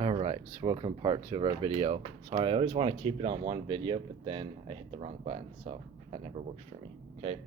Alright, so welcome to part 2 of our video. Sorry, I always want to keep it on one video, but then I hit the wrong button, so that never works for me, okay?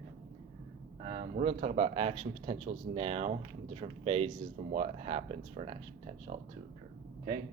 We're going to talk about action potentials now, and different phases and what happens for an action potential to occur, okay?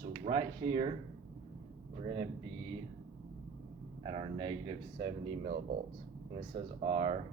So right here, we're going to be at our negative 70 millivolts, and this is our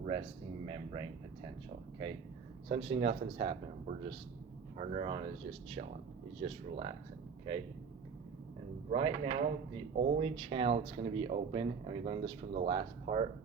resting membrane potential, okay? Essentially nothing's happening. Our neuron is just chilling. He's just relaxing, okay? And right now, the only channel that's going to be open, and we learned this from the last part,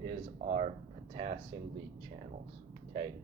is our potassium leak channels, okay?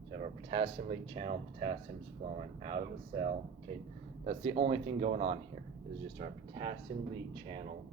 So we have our potassium leak channel, potassium's flowing out of the cell, okay? That's the only thing going on here, is just our potassium leak channel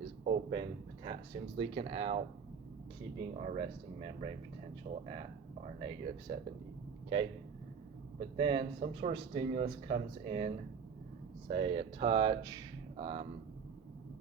is open, potassium's leaking out, keeping our resting membrane potential at our negative 70, okay? But then some sort of stimulus comes in, say a touch,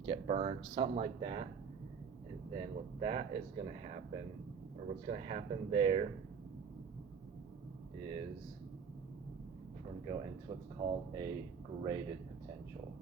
get burnt, something like that, and then what that is going to happen, or what's going to happen there is we're going to go into what's called a graded potential.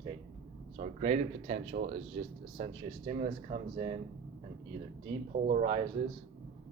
Okay. So a graded potential is just essentially a stimulus comes in and either depolarizes,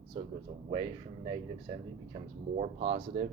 so it goes away from negative 70, becomes more positive,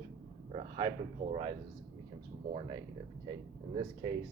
or it hyperpolarizes and becomes more negative, okay? In this case,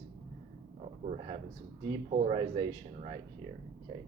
we're having some depolarization right here, okay?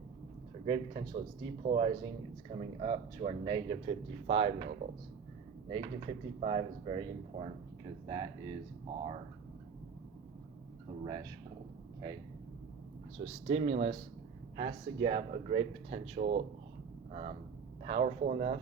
So a graded potential is depolarizing, it's coming up to our negative 55 millivolts. Negative 55 is very important because that is our threshold, okay? So stimulus has to have a grade potential powerful enough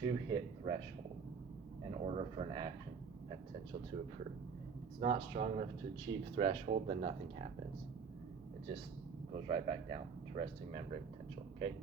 to hit threshold in order for an action potential to occur. If it's not strong enough to achieve threshold, then nothing happens. It just goes right back down to resting membrane potential, okay?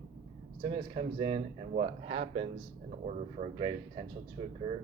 Stimulus comes in, and what happens in order for a graded potential to occur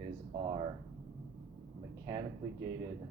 is our mechanically gated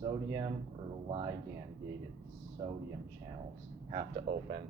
sodium or ligand gated sodium channels have to open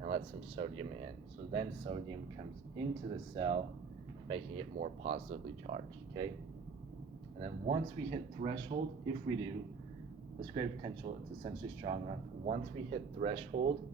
and let some sodium in. So then sodium comes into the cell, making it more positively charged, okay? And then once we hit threshold, if we do, this graded potential, it's essentially strong enough. Once we hit threshold,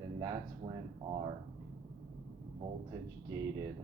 then that's when our voltage gated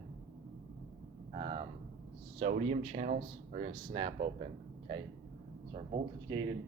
sodium channels are going to snap open, okay? So our voltage gated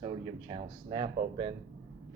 sodium channels snap open,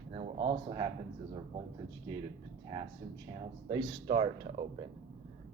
and then what also happens is our voltage gated potassium channels, they start to open.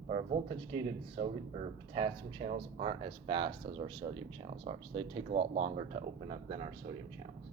But our voltage gated potassium channels aren't as fast as our sodium channels are, so they take a lot longer to open up than our sodium channels.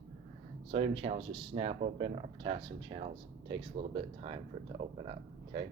Sodium channels just snap open, our potassium channels takes a little bit of time for it to open up, okay?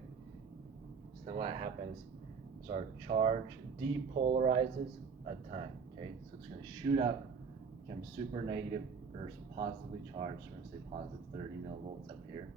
So then what happens is our charge depolarizes a ton, okay? So it's going to shoot up, become super negative or positively charged. We're going to say positive 30 millivolts up here.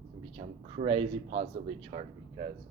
It's going to become crazy positively charged because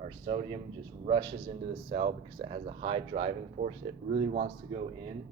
our sodium just rushes into the cell because it has a high driving force. It really wants to go in,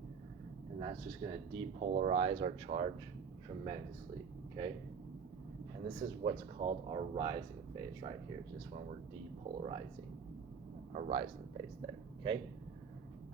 and that's just going to depolarize our charge tremendously, okay? And this is what's called our rising phase right here. It's just when we're depolarizing, our rising phase there, okay?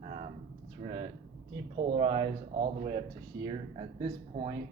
So we're going to depolarize all the way up to here. At this point,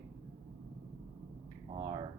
our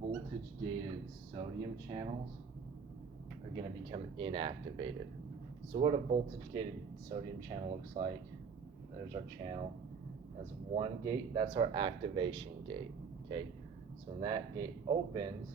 voltage gated sodium channels are going to become inactivated. So what a voltage gated sodium channel looks like, there's our channel. That's one gate, that's our activation gate, okay? So when that gate opens,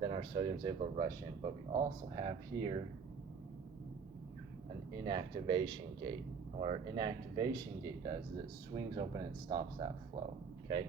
then our sodium is able to rush in. But we also have here an inactivation gate. And what our inactivation gate does is it swings open and stops that flow, okay?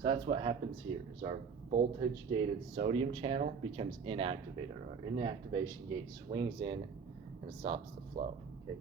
So that's what happens here, is our voltage gated sodium channel becomes inactivated. Our inactivation gate swings in and stops the flow, okay?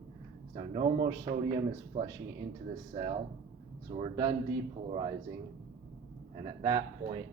So now no more sodium is flushing into the cell, so we're done depolarizing, and at that point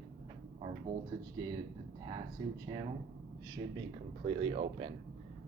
our voltage gated potassium channel should be completely open,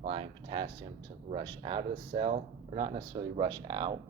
allowing potassium to rush out of the cell, or not necessarily rush out,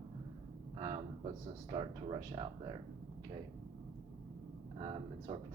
but to start to rush out there, okay?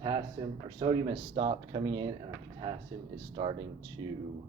our sodium has stopped coming in, and our potassium is starting to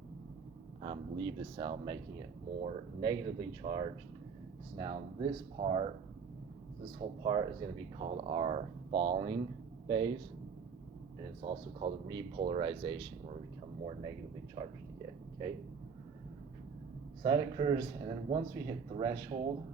leave the cell, making it more negatively charged. So now this whole part is going to be called our falling phase, and it's also called repolarization, where we become more negatively charged again, okay? So that occurs, and then once we hit threshold,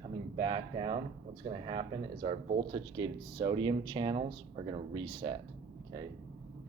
coming back down, what's going to happen is our voltage-gated sodium channels are going to reset, okay?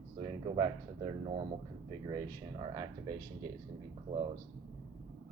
So they're going to go back to their normal configuration. Our activation gate is going to be closed,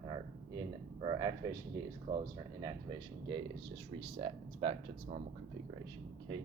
and our activation gate is closed, and our inactivation gate is just reset. It's back to its normal configuration, okay?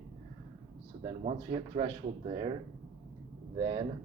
So then once we hit threshold there, then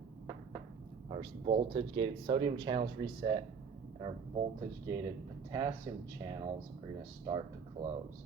our voltage-gated sodium channels reset, and our voltage-gated potassium channels are going to start to close.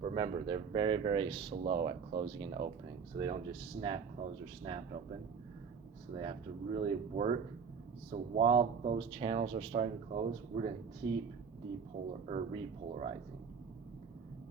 Remember, they're very, very slow at closing and opening, so they don't just snap close or snap open. So they have to really work. So while those channels are starting to close, we're going to keep repolarizing.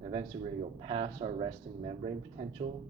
And eventually we're going to go past our resting membrane potential,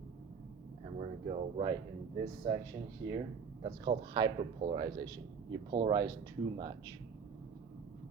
and we're going to go right in this section here. That's called hyperpolarization. You polarize too much.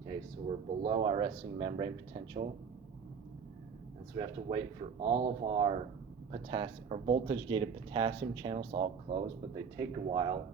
Okay, so we're below our resting membrane potential, and so we have to wait for all of our voltage-gated potassium channels to all close, but they take a while.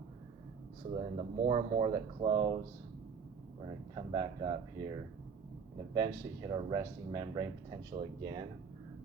So then the more and more that close, we're going to come back up here and eventually hit our resting membrane potential again,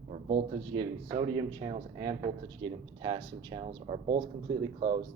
where voltage-gated sodium channels and voltage-gated potassium channels are both completely closed,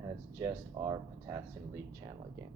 and it's just our potassium leak channel again.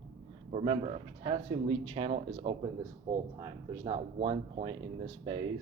But remember, our potassium leak channel is open this whole time. There's not one point in this phase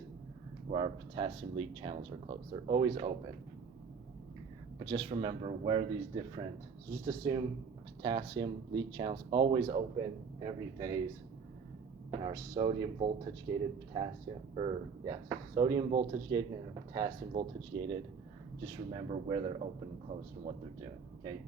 where our potassium leak channels are closed. They're always open. But just remember where these so just assume potassium leak channels always open every phase. And our sodium voltage gated sodium voltage gated and potassium voltage gated. Just remember where they're open and closed and what they're doing, okay?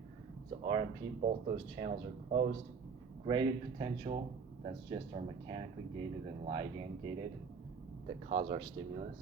So R and P, both those channels are closed. Graded potential, that's just our mechanically gated and ligand gated that cause our stimulus,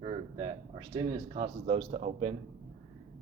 or that our stimulus causes those to open.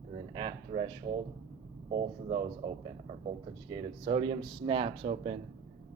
And then at threshold, both of those open. Our voltage gated sodium snaps open,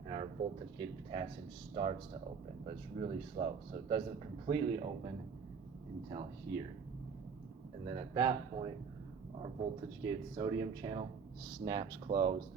and our voltage gated potassium starts to open, but it's really slow, so it doesn't completely open until here. And then at that point, our voltage gated sodium channel snaps closed,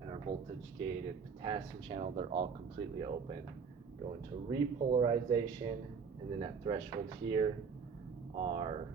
and our voltage gated potassium channel, they're all completely open. Go into repolarization, and then at threshold here, our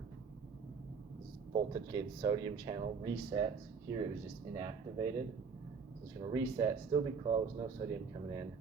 voltage gated sodium channel resets. Here it was just inactivated. So it's going to reset, still be closed, no sodium coming in,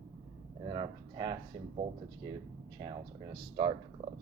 and then our potassium voltage gated channels are going to start to close.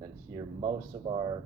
Then here, most of our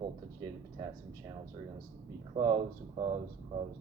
voltage gated potassium channels are going to be closed and closed and closed.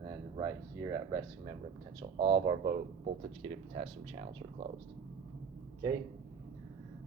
And then right here at resting membrane potential, all of our voltage gated potassium channels are closed. Okay,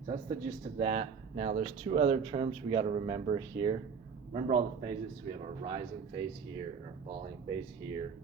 so that's the gist of that. Now there's two other terms we got to remember here. Remember all the phases. So we have our rising phase here and our falling phase here.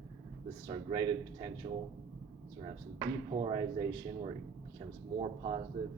This is our graded potential. So we're going to have some depolarization where it becomes more positive,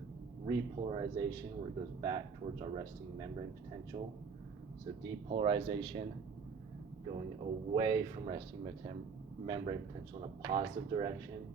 repolarization where it goes back towards our resting membrane potential. So depolarization, going away from resting membrane potential in a positive direction.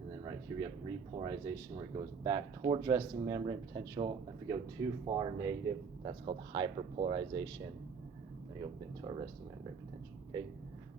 And then right here we have repolarization where it goes back towards resting membrane potential. If we go too far negative, that's called hyperpolarization. Then we go into our resting membrane potential, okay?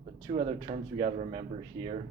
But two other terms we got to remember here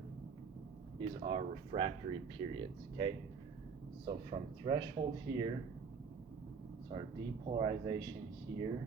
is our refractory periods, okay? So from threshold here, so our depolarization here,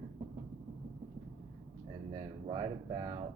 and then right about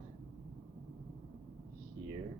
here.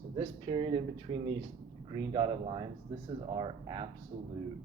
So this period in between these green dotted lines, this is our absolute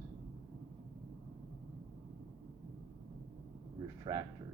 refractory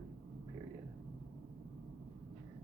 period.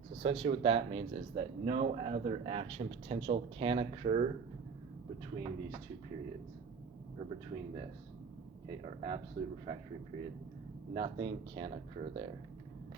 So essentially what that means is that no other action potential can occur between these two periods, or between this, okay, our absolute refractory period. Nothing can occur there.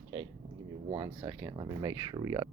Okay, give me 1 second. Let me make sure we got.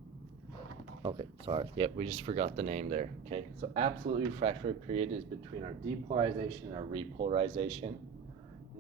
Okay, sorry. Yep, we just forgot the name there. Okay, so absolute refractory period is between our depolarization and our repolarization.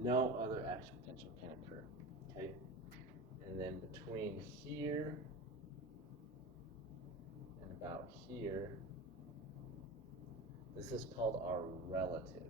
No other action potential can occur. okay? And then between here and about here, this is called our relative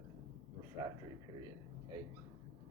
refractory period, okay?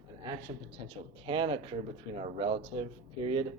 An action potential can occur between our relative period,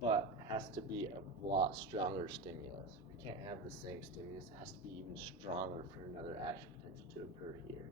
but has to be a lot stronger stimulus. We can't have the same stimulus. It has to be even stronger for another action potential to occur here.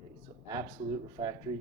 Okay, so absolute refractory,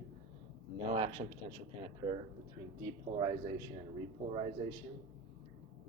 no action potential can occur between depolarization and repolarization.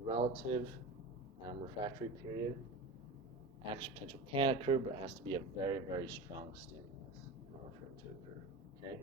Relative refractory period, action potential can occur, but it has to be a very, very strong stimulus in order for it to occur, okay?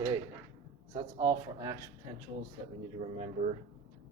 Okay, so that's all for action potentials that we need to remember.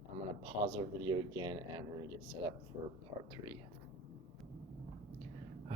I'm going to pause our video again, and we're going to get set up for part 3.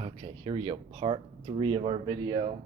Okay, here we go, part 3 of our video.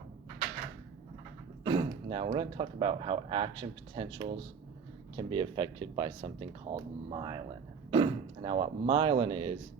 Now we're going to talk about how action potentials can be affected by something called myelin. Now what myelin is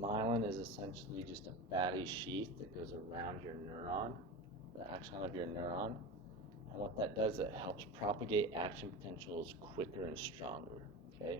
myelin is essentially just a fatty sheath that goes around your neuron, the axon of your neuron. And what that does, it helps propagate action potentials quicker and stronger, okay?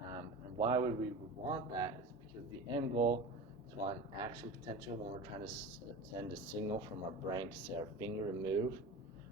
And why would we want that? It's because the end goal is we want an action potential when we're trying to send a signal from our brain to say our finger to move.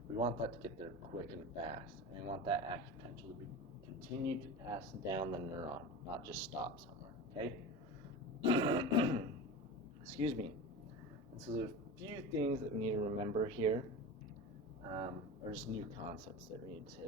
We want that to get there quick and fast. And we want that action potential to continue to pass down the neuron, not just stop somewhere, okay? Excuse me. And so there's a few things that we need to remember here. Or just new concepts that we need to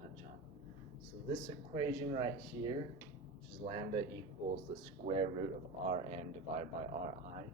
touch on. So this equation right here, which is lambda equals the square root of Rm divided by Ri,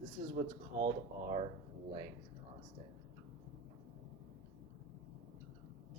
this is what's called our length constant.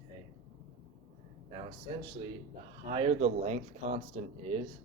Okay. Now essentially, the higher the length constant is,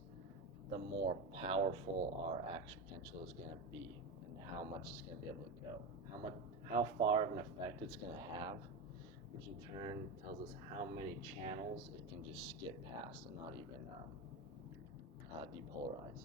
the more powerful our action potential is going to be and how much it's going to be able to go. How far of an effect it's going to have, which in turn tells us how many channels it can just skip past and not even depolarize.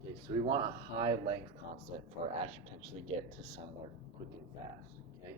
Okay, so we want a high length constant for our action potential to get to somewhere quick and fast. Okay.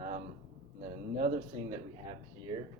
And then another thing that we have here,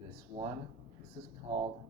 this is called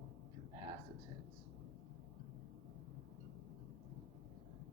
capacitance.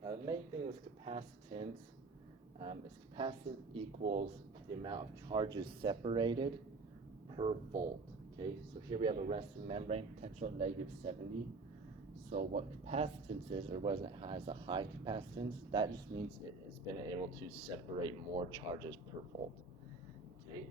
Now the main thing with capacitance is capacitance equals the amount of charges separated per volt. Okay, so here we have a resting membrane potential of -70. So what capacitance is, or what it has a high capacitance, that just means it has been able to separate more charges per volt. Okay,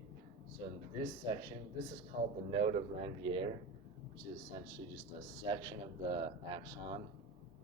so in this section, this is called the node of Ranvier, which is essentially just a section of the axon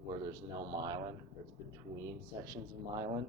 where there's no myelin, or it's between sections of myelin.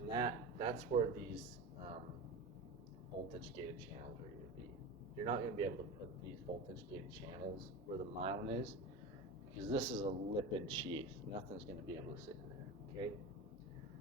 And that's where these voltage-gated channels are going to be. You're not going to be able to put these voltage-gated channels where the myelin is, because this is a lipid sheath. Nothing's going to be able to sit in there, okay?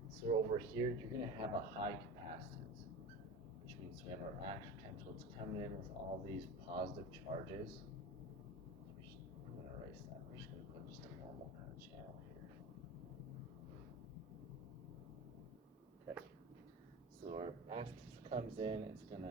So over here, you're going to have a high capacitance, which means we have our action potential. It's coming in with all these positive charges. I'm going to erase that. We're just going to put just a normal kind of channel here. Okay. So our action potential comes in. It's going to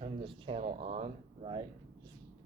turn this channel on, right?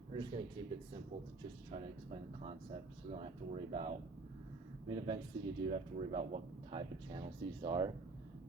We're just going to keep it simple to just try to explain the concept, so we don't have to worry about, I mean, eventually you do have to worry about what type of channels these are,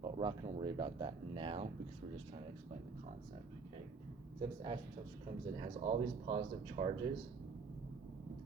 but we're not going to worry about that now because we're just trying to explain the concept, okay? So this action potential comes in, it has all these positive charges,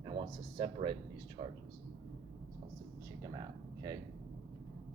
and wants to separate these charges. So it wants to kick them out, okay?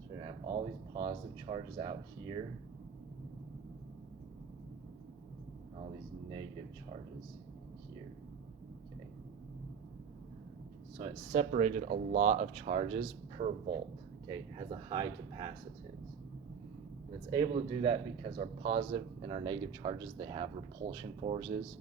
So we're going to have all these positive charges out here, all these negative charges here, okay? So it separated a lot of charges per volt, okay? It has a high capacitance. And it's able to do that because our positive and our negative charges, they have repulsion forces.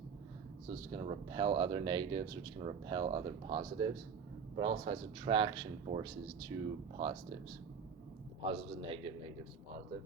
So it's going to repel other negatives, or it's going to repel other positives, but also has attraction forces to positives. Positives and negatives to positive.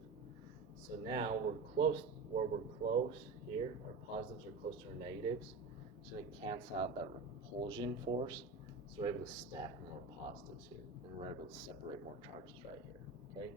So now we're close, where we're close here, our positives are close to our negatives. It's going to cancel out that repulsion force, so we're able to stack more positives here, and we're able to separate more charges right here, okay?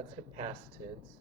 that's capacitance.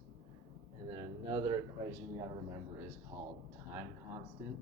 And then another equation we gotta remember is called time constant.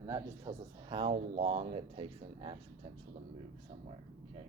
And that just tells us how long it takes an action potential to move somewhere, okay?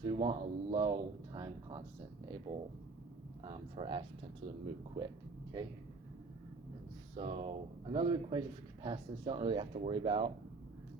So we want a low time constant able for action potential to move quick, okay? And so another equation for capacitance you don't really have to worry about,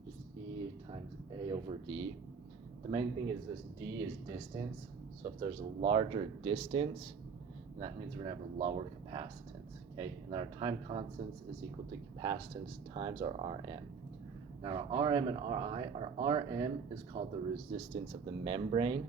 just E times A over D. The main thing is this D is distance, so if there's a larger distance, that means we're gonna have a lower capacitance, okay? And our time constants is equal to capacitance times our Rm. Now our Rm and Ri, our Rm is called the resistance of the membrane.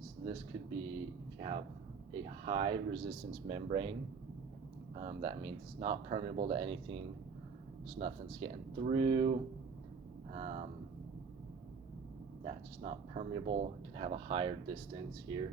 So this could be, if you have a high resistance membrane, that means it's not permeable to anything, so nothing's getting through. Yeah, it's just not permeable. It could have a higher distance here.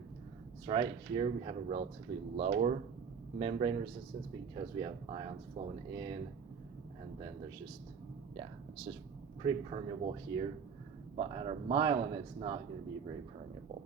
So right here we have a relatively lower membrane resistance because we have ions flowing in, and then there's just, yeah, it's just pretty permeable here. But at our myelin, it's not going to be very permeable.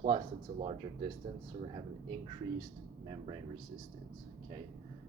Plus, it's a larger distance, so we're having increased membrane resistance, okay?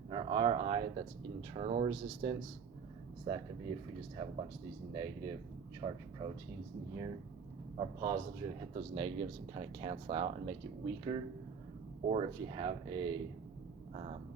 And our Ri, that's internal resistance. So that could be if we just have a bunch of these negative charged proteins in here. Our positives are going to hit those negatives and kind of cancel out and make it weaker. Or if you have a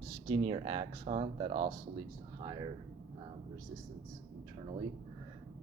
skinnier axon, that also leads to higher resistance internally.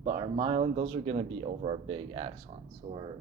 But our myelin, those are going to be over our big axon. So our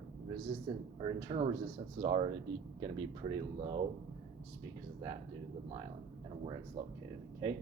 internal resistance is already going to be pretty low just because of that due to the myelin and where it's located, okay?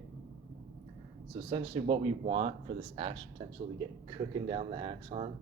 So essentially what we want for this action potential to get cooking down the axon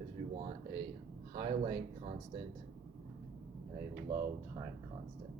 is we want a high length constant and a low time constant,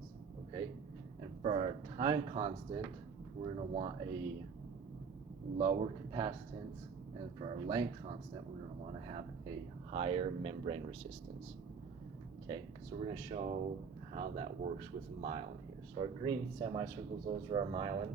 okay? And for our time constant, we're going to want a lower capacitance, and for our length constant, we're going to want to have a higher membrane resistance. Okay, so we're going to show how that works with myelin here. So our green semicircles, those are our myelin.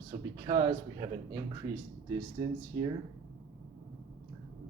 So because we have an increased distance here,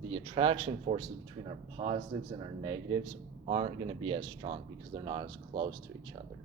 the attraction forces between our positives and our negatives aren't going to be as strong because they're not as close to each other.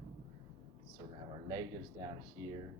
So we have our negatives down here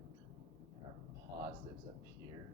and our positives up here.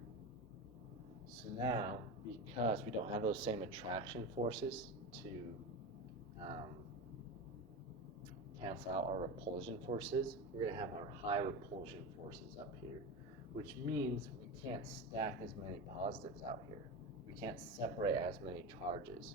So now, because we don't have those same attraction forces to cancel out our repulsion forces, we're going to have our high repulsion forces up here, which means we can't stack as many positives out here. We can't separate as many charges.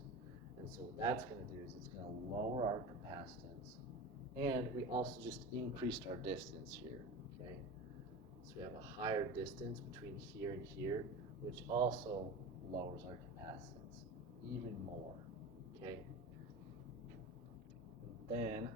And so what that's going to do is it's going to lower our capacitance, and we also just increased our distance here, okay? So we have a higher distance between here and here, which also lowers our capacitance even more, okay? And then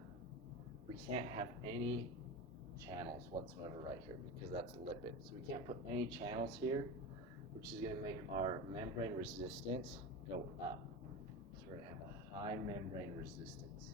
we can't have any channels whatsoever right here because that's lipid. So we can't put any channels here, which is going to make our membrane resistance go up. So we're going to have a high membrane resistance,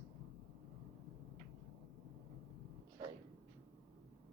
okay,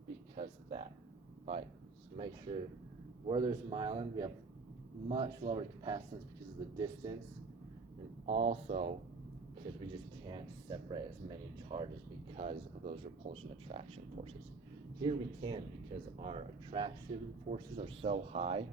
because of that. Right, so make sure where there's myelin, we have much lower capacitance because of the distance, and also because we just can't separate as many charges because of those repulsion attraction forces. Here we can because our attraction forces are so high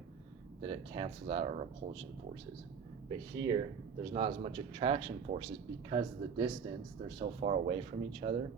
that it cancels out our repulsion forces. But here, there's not as much attraction forces because of the distance. They're so far away from each other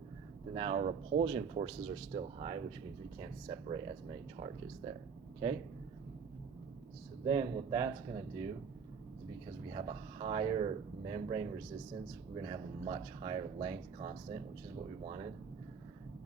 that now our repulsion forces are still high, which means we can't separate as many charges there, okay? So then what that's going to do is because we have a higher membrane resistance, we're going to have a much higher length constant, which is what we wanted.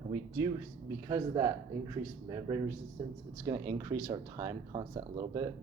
And we do, because of that increased membrane resistance, it's going to increase our time constant a little bit.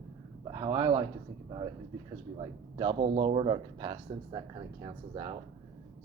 But how I like to think about it is because we like double lowered our capacitance, that kind of cancels out.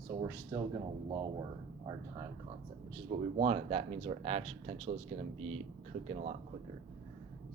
So we're still going to lower our time constant, which is what we wanted. That means our action potential is going to be cooking a lot quicker.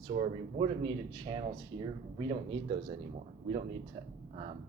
So where we would have needed channels here, we don't need those anymore. We don't need to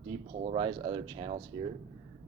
depolarize other channels here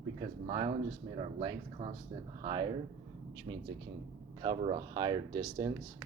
because myelin just made our length constant higher, which means it can cover a higher distance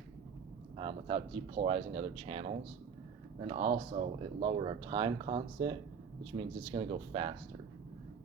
without depolarizing other channels. And also, it lowered our time constant, which means it's going to go faster.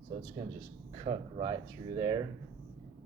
So it's going to just cook right through there,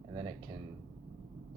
and then it can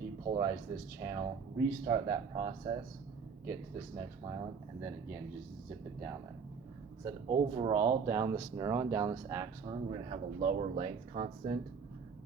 depolarize this channel, restart that process, get to this next myelin, and then again just zip it down there. So that overall down this neuron, down this axon, we're going to have a lower length constant,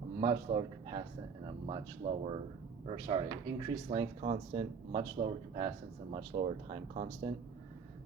a much lower capacitance, and a much lower, or sorry, an increased length constant, much lower capacitance, and much lower time constant.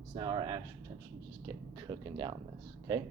So now our action potential just get cooking down this, okay?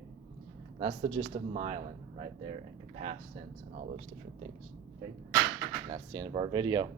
That's the gist of myelin right there, and capacitance and all those different things, okay? And that's the end of our video.